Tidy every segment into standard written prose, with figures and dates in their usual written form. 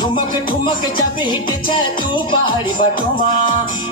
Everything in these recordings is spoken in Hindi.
ठुमक ठुमक जब हिट छे तू पहाड़ी बटोमा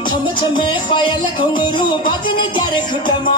छम छमे पायल घुंघरू बजन त्यारे खुटमा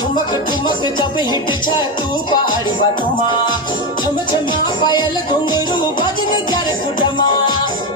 ठुमक ठुमक जब हिट छे तू पहाड़ी बटोमा छम छमे पायल घुंघरू बजन त्यारे खुटमा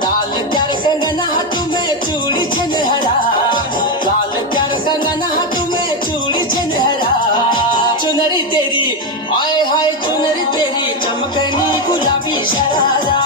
लाल त्यारे कंगना हाथ में चूड़ी छनहरा लाल त्यारे कंगना हाथ में चूड़ी छनहरा चुनरी तेरी आए हाय चुनरी तेरी चमकनी गुलाबी शरारा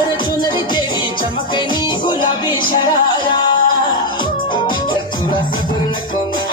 अरे चुनरी तेरी चमकनी गुलाबी शरारा थोड़ा सब्र न कोना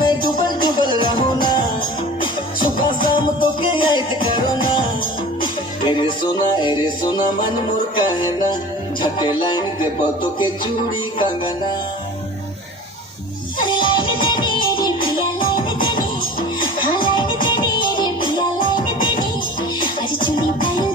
में डूबल डूबल रहो ना सुबह शाम तो के याद करो ना एरे सोना मन मोर कहना झटे लाइन दे तो के चूड़ी कंगना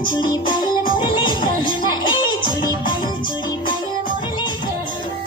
चूड़ी पायल मोर ले कहना ए चूड़ी पायल मोर ले कहना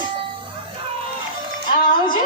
आज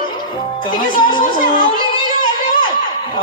ठीक है सोच आवली गेली धन्यवाद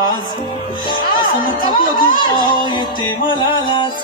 आज असं नको बघू येते मला लाज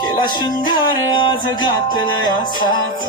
केला शृंगार आज घातला असाच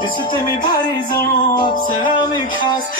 दिसते मी भारी जणू अप्सरा मी खास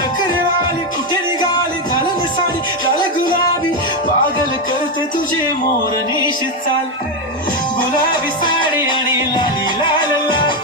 नखरे वाली कुठे निघाली घालन साडी लाल गुलाबी पागल करते तुझे मोरनीशी चाल गुलाबी साडी आणि लाली लाल लाल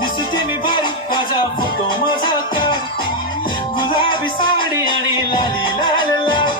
दिसते मी भारी माझा फोटो माझा काढ गुलाबी साडी आणि लाली लाल लाल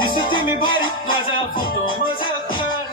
दिसते मी भारी माझा फोटो माझा काढ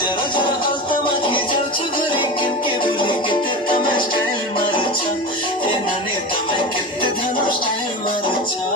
जरा जरा आता माझी जाऊच घरी कितके बोले कितने तमे स्टाइल मारुचा ए नाने तमे कितने धनो स्टाइल मारुचा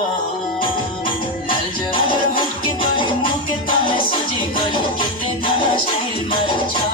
जरा जरा मुके तोई मुके तमे सजी करी कितने धनो स्टाइल मारुचा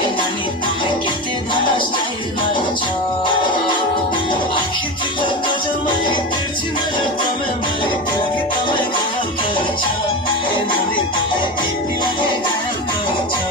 ए नाने तमे कितने धनो स्टाइल मारुचा आखिर तुला कजमाई तेरची नजर तमे मारी त्यागी तमे घायल करचा ए नाने तमे इतनी लगे घायल करचा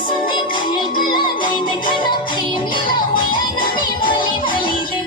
सुने खल गला नहीं देखना प्रेम लीला मैं नहीं बोली भली दे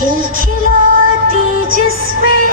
खिलखिलाती जिसमें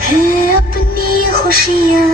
है अपनी खुशियाँ,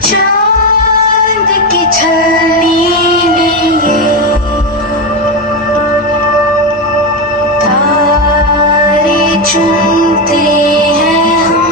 चांद की छलनी में ये तारे चुनते हैं हम,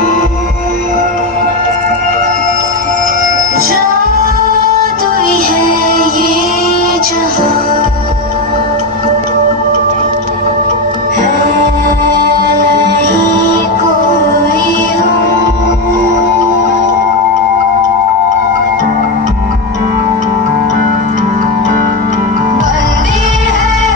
जादुई है ये जहां,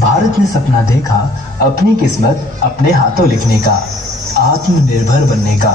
भारत ने सपना देखा अपनी किस्मत अपने हाथों लिखने का, आत्मनिर्भर बनने का।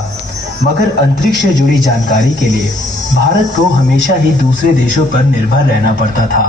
मगर अंतरिक्ष से जुड़ी जानकारी के लिए भारत को हमेशा ही दूसरे देशों पर निर्भर रहना पड़ता था।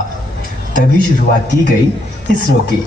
तभी शुरुआत की गई इसरो की।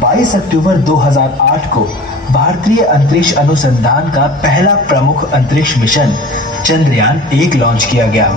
22 अक्टूबर 2008 को भारतीय अंतरिक्ष अनुसंधान का पहला प्रमुख अंतरिक्ष मिशन चंद्रयान 1 लॉन्च किया गया।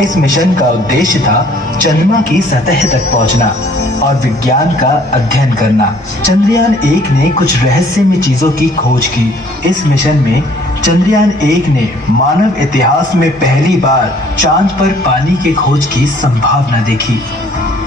इस मिशन का उद्देश्य था चंद्रमा की सतह तक पहुंचना और विज्ञान का अध्ययन करना। चंद्रयान 1 ने कुछ रहस्यमय चीजों की खोज की। इस मिशन में चंद्रयान 1 ने मानव इतिहास में पहली बार चांद पर पानी की खोज की संभावना देखी।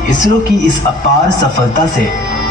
इसरो की इस अपार सफलता से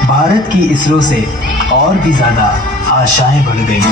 भारत की इसरो से और भी ज्यादा आशाएं बढ़ गईं।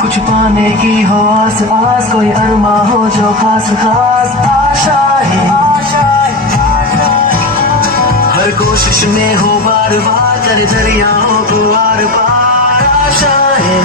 कुछ पाने की हो आस आस, कोई अरमा हो जो खास खास आशाएं, हर कोशिश में हो बार बार कर दरियाओं को आर पार आशाएं,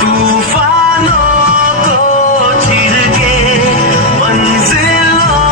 तूफानों को चीर के मंजिलों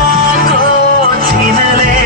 को छीन ले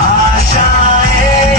आशाएं,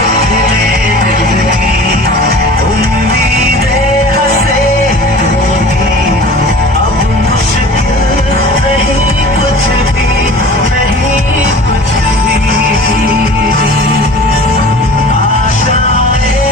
उम्मीदें हंसे अब मुश्किल नहीं कुछ भी, नहीं कुछ भी, आशाएं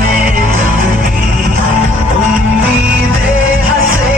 में उम्मीदें हंसे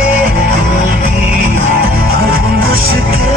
अब मुश्किल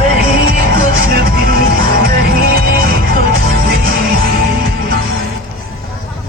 नहीं कुछ भी, नहीं कुछ भी।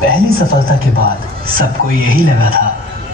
पहली सफलता के बाद सबको यही लगा था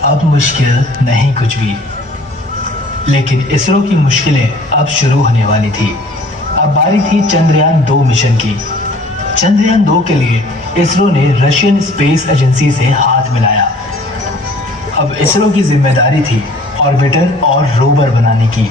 अब मुश्किल नहीं कुछ भी। लेकिन इसरो की मुश्किलें अब शुरू होने वाली थी। अब बारी थी चंद्रयान 2 मिशन की। चंद्रयान 2 के लिए इसरो ने रशियन स्पेस एजेंसी से हाथ मिलाया। अब इसरो की जिम्मेदारी थी ऑर्बिटर और रोवर बनाने की,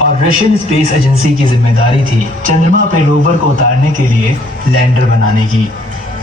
और रशियन स्पेस एजेंसी की जिम्मेदारी थी चंद्रमा पर रोवर को उतारने के लिए लैंडर बनाने की।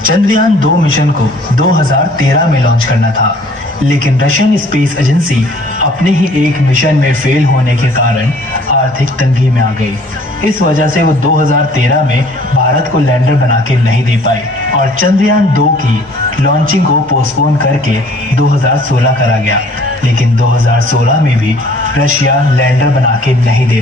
चंद्रयान 2 मिशन को 2013 में लॉन्च करना था, लेकिन रशियन स्पेस एजेंसी अपने ही एक मिशन में फेल होने के कारण आर्थिक तंगी में आ गई। इस वजह से वो 2013 में भारत को लैंडर बना के नहीं दे पाई और चंद्रयान 2 की लॉन्चिंग को पोस्टपोन करके 2016 करा गया। लेकिन 2016 में भी रशिया लैंडर बना के नहीं दे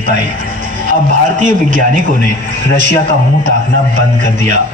पाई। अब भारतीय वैज्ञानिकों ने रशिया का मुंह ताकना बंद कर दिया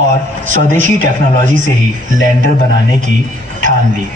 और स्वदेशी टेक्नोलॉजी से ही लैंडर बनाने की ठान ली।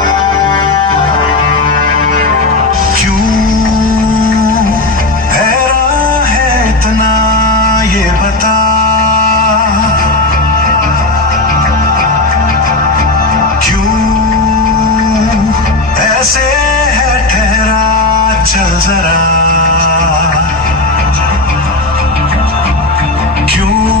क्यों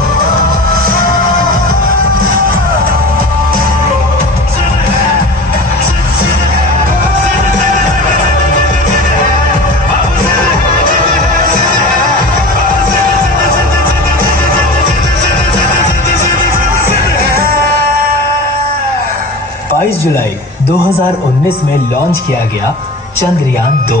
जुलाई 2019 में लॉन्च किया गया चंद्रयान 2।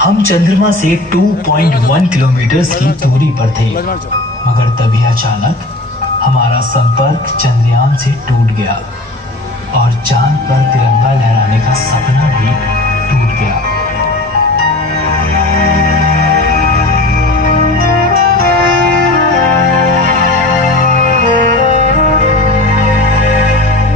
हम चंद्रमा से 2.1 किलोमीटर की दूरी पर थे, मगर तभी अचानक हमारा संपर्क चंद्रयान से टूट गया और चांद पर तिरंगा लहराने का सपना भी टूट गया।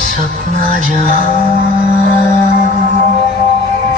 सपना जहां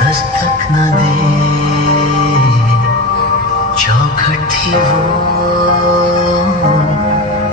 दस्तक न दे, चौखट थी वो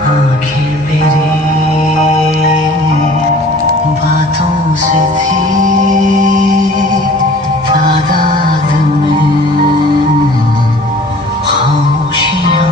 आंखें मेरी, बातों से थी तादाद में खामोशियां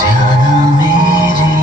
ज्यादा मेरी,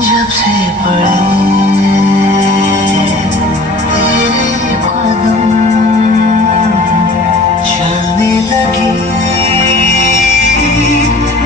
जब से पड़े तेरे कदम चलने लगी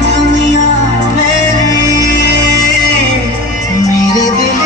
दुनिया मेरी, मेरे दिल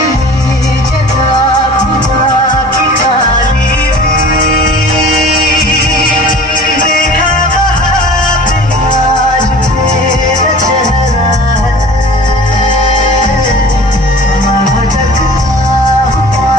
में जगह खुदा की खाली देखा वहाँ पे आज तेरा चेहरा है, भटकता हुआ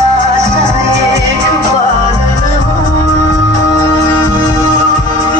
सा एक बादल हूँ,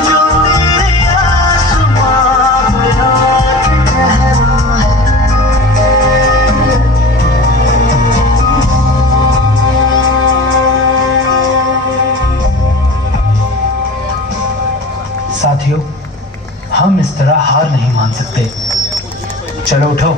जो तेरे आसमां पे रात ठहरा है। साथियों, हम इस तरह हार नहीं मान सकते। चलो उठो,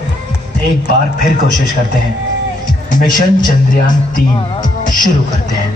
एक बार फिर कोशिश करते हैं। मिशन चंद्रयान 3 शुरू करते हैं।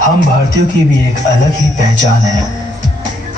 हम भारतीयों की भी एक अलग ही पहचान है।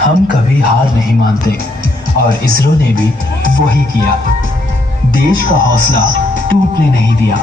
हम कभी हार नहीं मानते और इसरो ने भी वही किया। देश का हौसला टूटने नहीं दिया।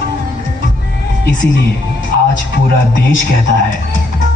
इसीलिए आज पूरा देश कहता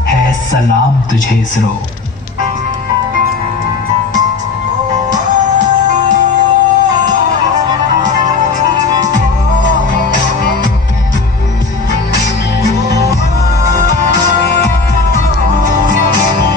है सलाम तुझे इसरो।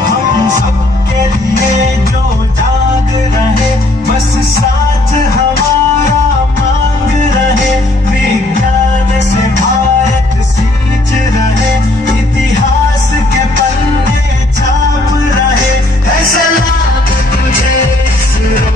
हम सबके लिए जो जाग रहे, बस साथ हमारा मांग रहे, विज्ञान से भारत सींच रहे, इतिहास के पन्ने छाप रहे। है सलाम तुझे इसरो,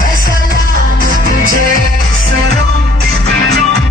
है सलाम तुझे इसरो,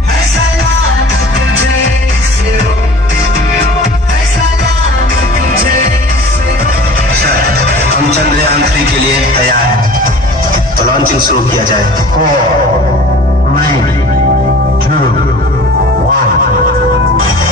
है सलाम तुझे इसरो, है सलाम तुझे इसरो। हम चंद्रयान 3 के लिए तैयार हैं, तो लॉन्चिंग शुरू किया जाए। 4, 3, 2, 1।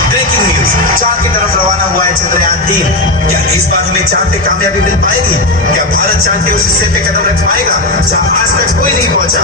ब्रेकिंग न्यूज, चांद की तरफ रवाना हुआ है चंद्रयान 3। क्या इस बार हमें चांद पे कामयाबी मिल पाएगी? क्या भारत चांद के उस हिस्से पे कदम रख पाएगा जहां आज तक कोई नहीं पहुंचा?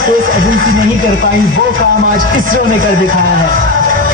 स्पेस एजेंसी नहीं कर पाई, वो काम आज इसरो ने कर दिखाया है।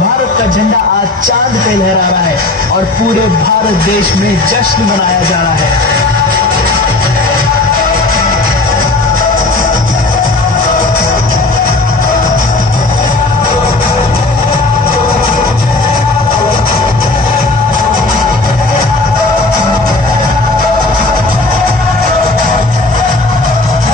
भारत का झंडा आज चांद पे लहरा रहा है और पूरे भारत देश में जश्न मनाया जा रहा है।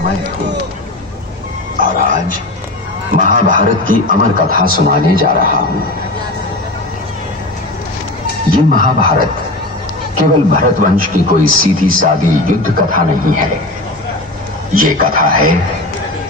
समय हूं और आज महाभारत की अमर कथा सुनाने जा रहा हूं। ये महाभारत केवल भरत वंश की कोई सीधी सादी युद्ध कथा नहीं है। ये कथा है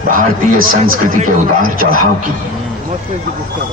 भारतीय संस्कृति के उतार चढ़ाव की।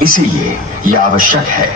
इसीलिए यह आवश्यक है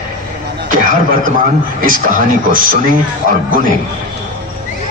कि हर वर्तमान इस कहानी को सुने और गुने,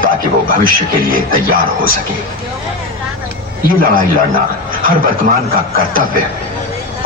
ताकि वो भविष्य के लिए तैयार हो सके। ये लड़ाई लड़ना हर वर्तमान का कर्तव्य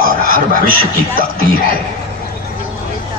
और हर भविष्य की तकदीर है।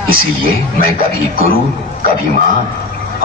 इसीलिए मैं कभी गुरु, कभी मां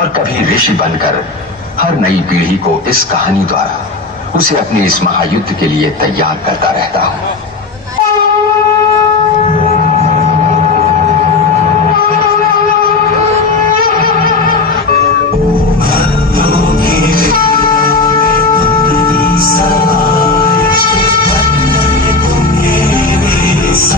और कभी ऋषि बनकर हर नई पीढ़ी को इस कहानी द्वारा उसे अपने इस महायुद्ध के लिए तैयार करता रहता हूं।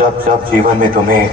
जब जीवन में तुम्हें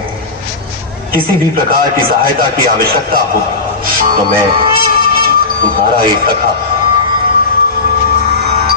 किसी भी प्रकार की सहायता की आवश्यकता हो तो मैं तुम्हारा ही सखा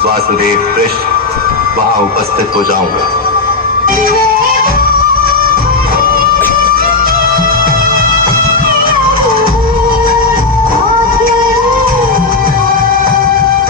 वासुदेव कृष्ण वहां उपस्थित हो जाऊंगा।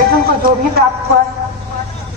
तुमको जो भी प्राप्त हुआ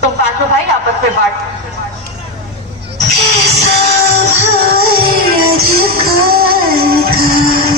तुम पांचों भाई आपस में बांट।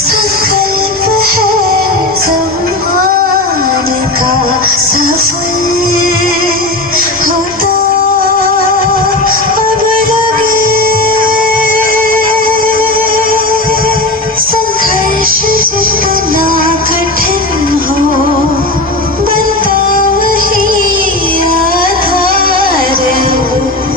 संकल्प है सम्मान का सफल होता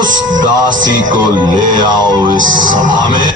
उस दासी को ले आओ इस सभा में।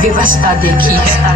व्यवस्था देखी है,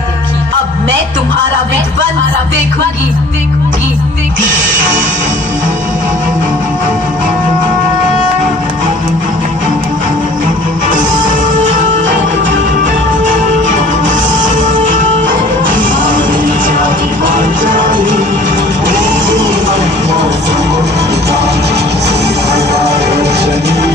अब मैं तुम्हारा विध्वंस देखूंगी, देखूंगी, देखूंगी।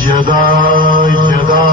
यदा यदा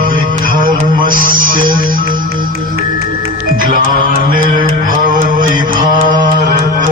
हि धर्मस्य ग्लानिर्भवति भारत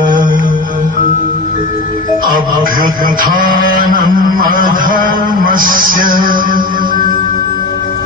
अभ्युत्थानम् अधर्मस्य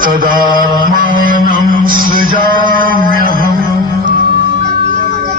तदात्मानं सृजाम्यहम्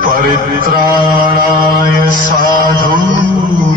परित्राणाय साधूनां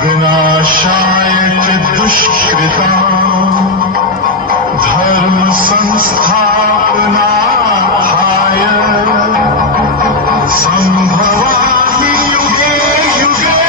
विनाशाय च दुष्कृतां धर्म संस्थापनार्थाय संभवामि युगे युगे।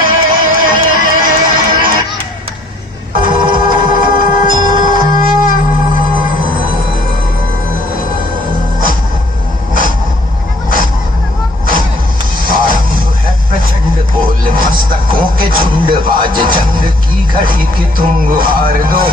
प्रचंड बोल मस्तकों के झुंड आज जंग की घड़ी की तुम गुहार दो।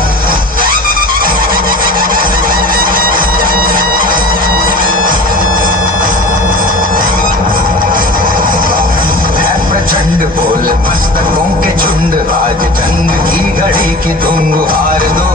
है प्रचंड बोल मस्तकों के झुंड आज जंग की घड़ी की तुम गुहार दो।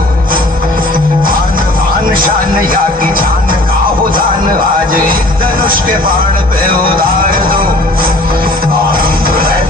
मान मान शान या की जान का हो दान आज एक धनुष के बाण पे उतार दो।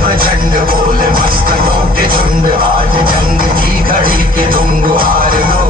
प्रचंड बोले मस्तकों के झुंड आज जंग की घड़ी के तुम गुहार दो।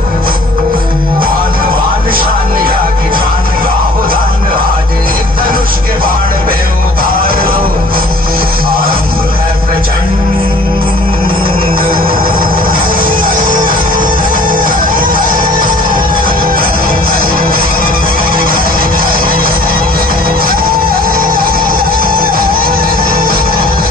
मान मान शान या की जान गाओ दान आज एक धनुष के बाण पे उतार दो।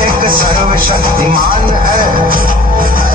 एक सर्वशक्तिमान है।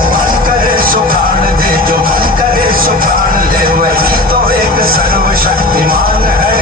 मन करे सो प्राण दे, जो मन करे सो प्राण ले, वही तो एक सर्वशक्तिमान है।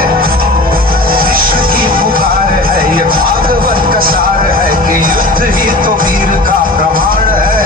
विश्व की पुकार है, ये भागवत का सार है कि युद्ध ही तो वीर का प्रमाण है।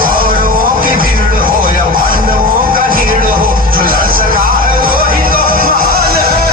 कौरवों की भीड़ हो या पांडवों का हीड़ हो, जो लड़ सका है वही तो महान है।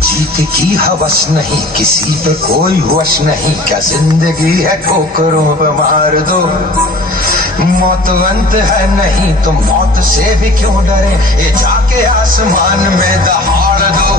जीत की हवस नहीं, किसी पे कोई वश नहीं, क्या जिंदगी है ठोकरों पे मार दो। मौत अंत है नहीं तो मौत से भी क्यों डरे, ये जाके आसमान में दहाड़ दो।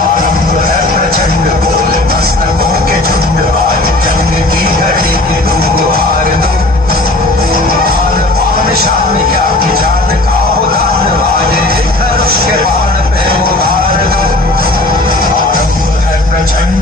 आरंभ है प्रचंड बोल मस्तकों के झुंड, आज जंग की घड़ी की धूप हार दो। आन पान शान क्या की जान का हो दान, आज एक धनुष के बाण पे उतार दो। आरंभ है प्रचंड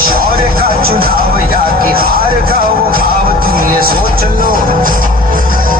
शौर्य का चुनाव या कि हार का वो भाव, तुम ये सोच लो।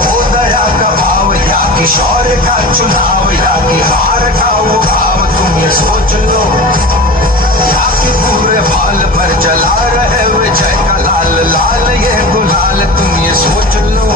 वो दया का भाव या कि शौर्य का चुनाव या कि हार का वो भाव, तुम ये सोच लो। या कि पूरे बाल पर जला रहे विजय का लाल लाल ये गुलाल, तुम ये सोच लो।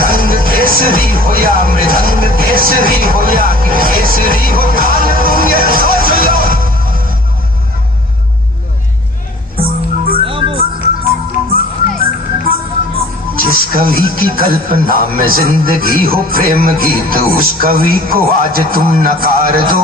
रंग केसरी हो या मृदंग केसरी हो या कि केसरी हो काल, तुम ये सोच लो। जिस कवि की कल्पना में जिंदगी हो प्रेम गीत, उस कवि को आज तुम नकार दो।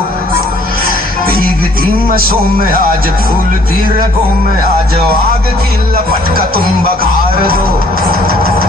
भीगती मसों में आज फूलती रगों में आज आग की लपट का तुम बघार दो।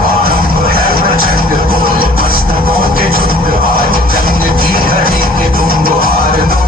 आरंभ है प्रचंड बोल मस्तकों के झुंड, आज जंग की घड़ी के तुम बुहार दो।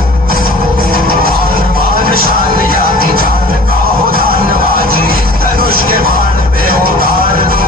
मान मान शान या की जान का हो दान, आज एक धनुष के बाण पे उतार दो।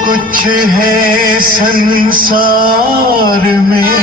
कुछ है संसार में,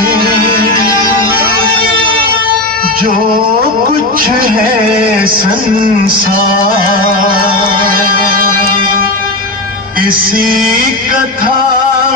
जो कुछ है संसार, इसी कथा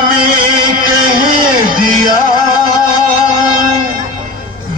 में कह दिया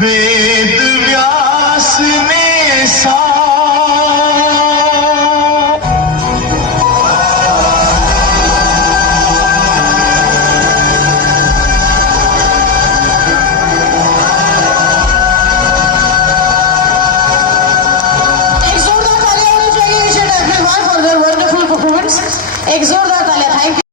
वेद